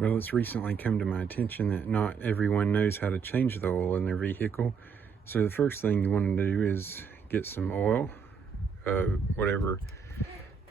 Well, it's recently come to my attention that not everyone knows how to change the oil in their vehicle. So the first thing you want to do is get some oil, whatever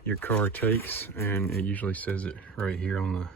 your car takes, and it usually says it right here on the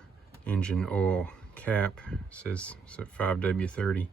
engine oil cap. It says 5W30.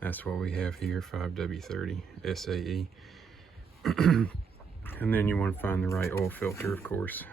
That's what we have here, 5W30 SAE. And then you want to find the right oil filter, of course.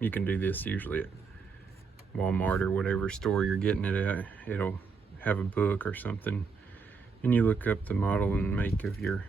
You can do this usually at Walmart or whatever store you're getting it at. It'll have a book or something, and you look up the model and make of your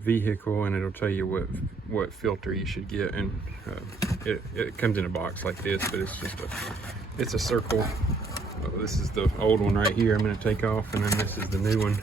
vehicle, and it'll tell you what filter you should get. And it comes in a box like this, but it's a circle. This is the old one right here I'm going to take off, and then this is the new one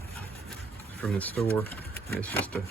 from the store. It's just a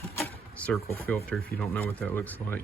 circle filter if you don't know what that looks like.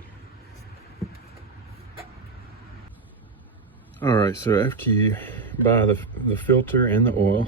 All right, so after you buy the filter and the oil,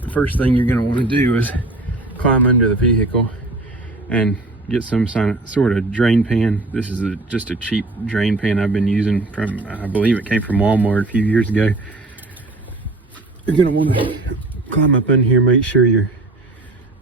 the first thing you're going to want to do is climb under the vehicle and get some sort of drain pan. This is just a cheap drain pan I've been using from, I believe it came from Walmart a few years ago. You're going to want to climb up in here, make sure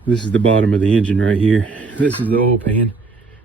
this is the bottom of the engine right here. This is the oil pan.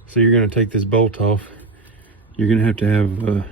So you're going to take this bolt off. You're going to have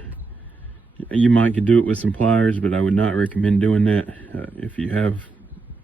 you might could do it with some pliers, but I would not recommend doing that. If you have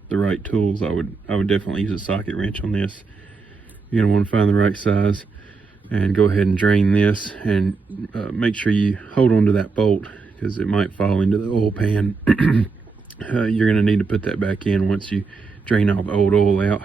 the right tools, I would definitely use a socket wrench on this. You're gonna want to find the right size and go ahead and drain this, and make sure you hold on to that bolt because it might fall into the oil pan. You're gonna need to put that back in once you drain all the old oil out.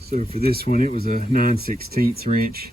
So for this one, it was a 9/16 wrench.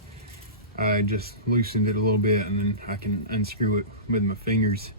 I just loosened it a little bit, and then I can unscrew it with my fingers,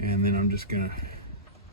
and then I'm just gonna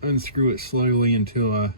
unscrew it slowly until I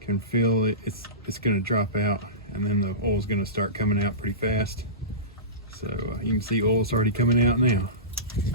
can feel it's gonna drop out, and then the oil's gonna start coming out pretty fast. So you can see oil's already coming out now,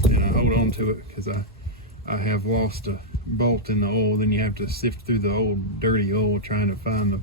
and I hold on to it because I have lost a bolt in the oil. Then you have to sift through the old dirty oil trying to find the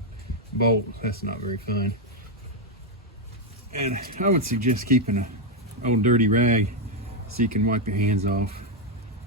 bolt. That's not very fun. And I would suggest keeping an old dirty rag so you can wipe your hands off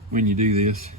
when you do this.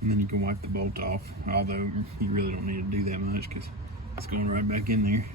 And then you can wipe the bolt off, although you really don't need to do that much because it's going right back in there.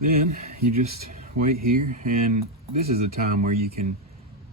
Then you just wait here, and this is a time where you can,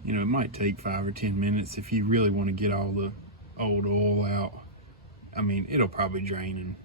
it might take 5 or 10 minutes if you really want to get all the old oil out. I mean, it'll probably drain in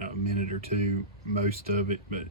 a minute or two, most of it, but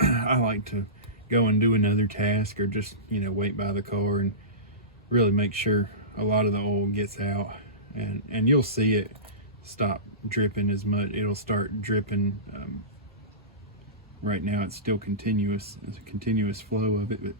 I like to go and do another task, or just wait by the car and really make sure a lot of the oil gets out, and you'll see it stop dripping as much. It'll start dripping. Right now it's still continuous. It's a continuous flow of it, but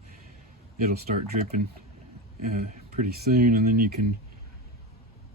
it'll start dripping pretty soon, and then you can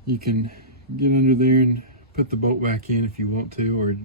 get under there and put the bolt back in if you want to, or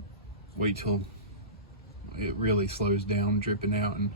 wait till it really slows down dripping out, and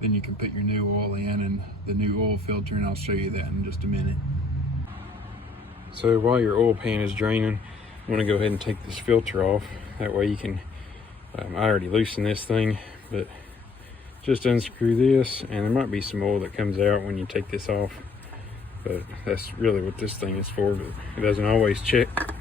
then you can put your new oil in and the new oil filter, and I'll show you that in just a minute. So while your oil pan is draining, I'm going to go ahead and take this filter off. That way you can, I already loosened this thing, but just unscrew this, and there might be some oil that comes out when you take this off. But that's really what this thing is for, but it doesn't always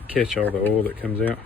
catch all the oil that comes out.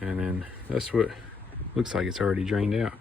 And then that's what looks like it's already drained out.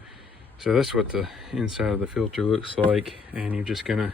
So that's what the inside of the filter looks like, and you're just gonna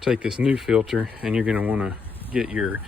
take this new filter, and you're gonna wanna get your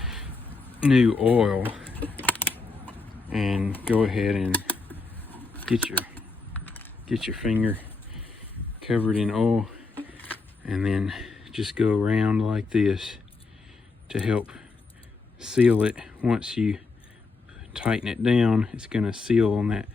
new oil and go ahead and get your finger covered in oil, and then just go around like this to help seal it. Once you tighten it down, it's going to seal on that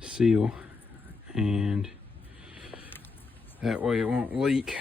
seal, and that way it won't leak.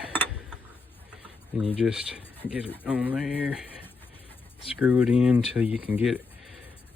And you just get it on there, screw it in till you can get it.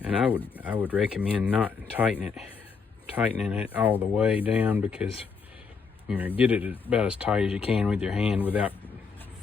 And I would recommend not tightening it all the way down, because get it about as tight as you can with your hand without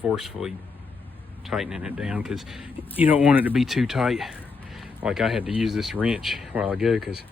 forcefully tightening it down, because you don't want it to be too tight. Like I had to use this wrench a while ago because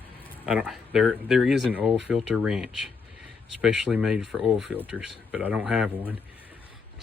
there is an oil filter wrench specially made for oil filters, but I don't have one.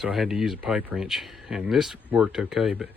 so I had to use a pipe wrench, and this worked okay, but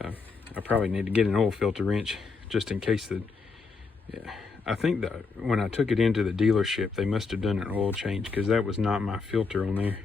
I probably need to get an oil filter wrench just in case I think that when I took it into the dealership, they must have done an oil change, because that was not my filter on there.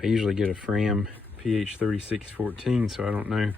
I usually get a Fram PH3614, so I don't know.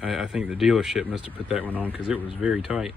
I think the dealership must have put that one on because it was very tight.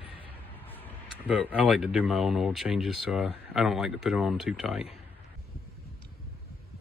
But I like to do my own oil changes, so I don't like to put them on too tight.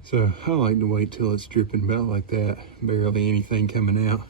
So I like to wait till it's dripping about like that, barely anything coming out.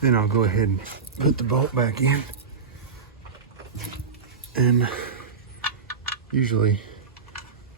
Then I'll go ahead and put the bolt back in. And usually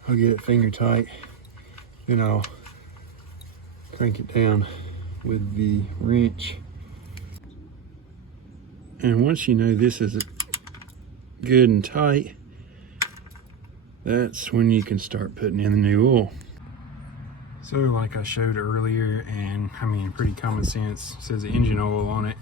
I'll get it finger tight. Then I'll crank it down with the wrench. And once you know this is good and tight, that's when you can start putting in the new oil. So like I showed earlier, and I mean pretty common sense, it says engine oil on it.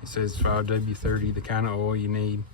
It says 5W30, the kind of oil you need.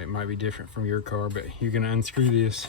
It might be different from your car, but you're gonna unscrew this.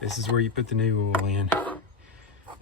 This is where you put the new oil in.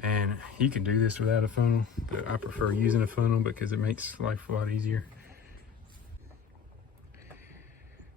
And you can do this without a funnel, but I prefer using a funnel because it makes life a lot easier.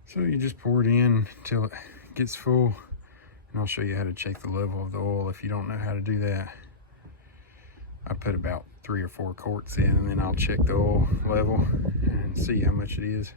So you just pour it in until it gets full, and I'll show you how to check the level of the oil if you don't know how to do that. I put about 3 or 4 quarts in, and then I'll check the oil level and see how much it is.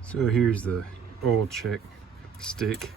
So here's the oil check stick.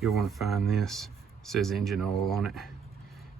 You'll want to find this. It says engine oil on it.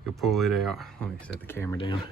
You'll pull it out. Let me set the camera down.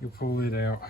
You'll pull it out.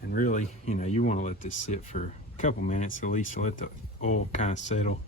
And really, you know, you want to let this sit for a couple minutes at least to let the oil kind of settle.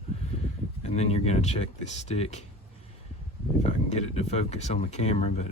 And then you're going to check this stick. If I can get it to focus on the camera, but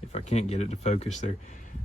if I can't get it to focus, there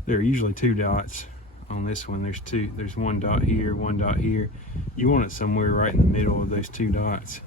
are usually 2 dots on this one. There's 1 dot here, 1 dot here. You want it somewhere right in the middle of those 2 dots.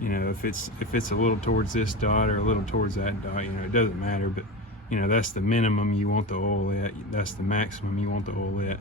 You know, if it's a little towards this dot or a little towards that dot, you know, it doesn't matter, but you know, that's the minimum you want the oil at, that's the maximum you want the oil at.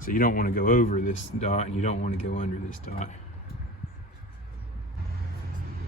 So you don't want to go over this dot, and you don't want to go under this dot.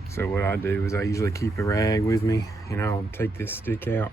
So what I do is I usually keep a rag with me, and I'll take this stick out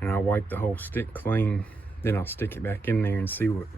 and I'll wipe the whole stick clean. Then I'll stick it back in there and see what,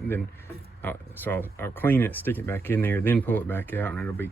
so I'll clean it, stick it back in there, then pull it back out, and it'll be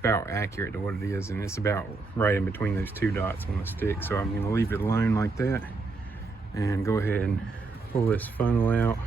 about accurate to what it is, and it's about right in between those 2 dots on the stick. So I'm going to leave it alone like that and go ahead and pull this funnel out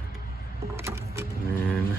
and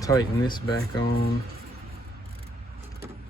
tighten this back on,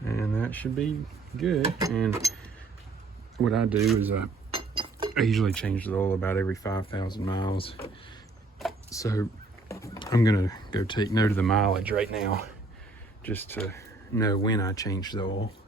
and that should be good. And what I do is I usually change the oil about every 5,000 miles. So I'm gonna go take note of the mileage right now, just to know when I change the oil.